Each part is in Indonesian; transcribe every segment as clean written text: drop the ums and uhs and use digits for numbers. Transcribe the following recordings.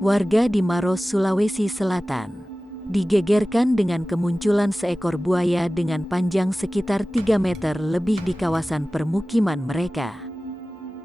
Warga di Maros, Sulawesi Selatan, digegerkan dengan kemunculan seekor buaya dengan panjang sekitar 3 meter lebih di kawasan permukiman mereka.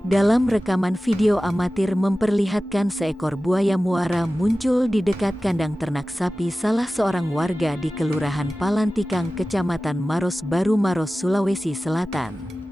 Dalam rekaman video amatir memperlihatkan seekor buaya muara muncul di dekat kandang ternak sapi salah seorang warga di Kelurahan Palantikang, Kecamatan Maros Baru, Maros, Sulawesi Selatan.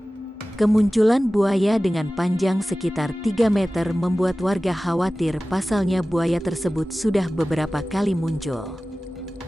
Kemunculan buaya dengan panjang sekitar 3 meter membuat warga khawatir, pasalnya buaya tersebut sudah beberapa kali muncul.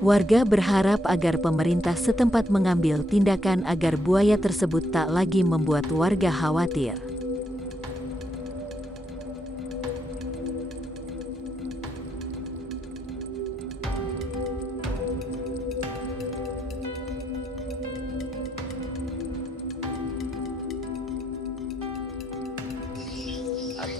Warga berharap agar pemerintah setempat mengambil tindakan agar buaya tersebut tak lagi membuat warga khawatir.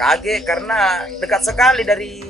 Kaget karena dekat sekali dari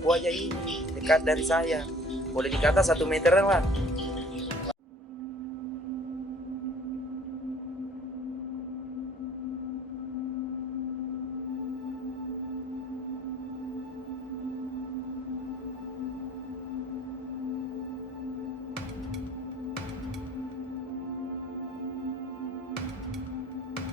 buaya ini, dekat dari saya. Boleh dikata 1 meteran lah.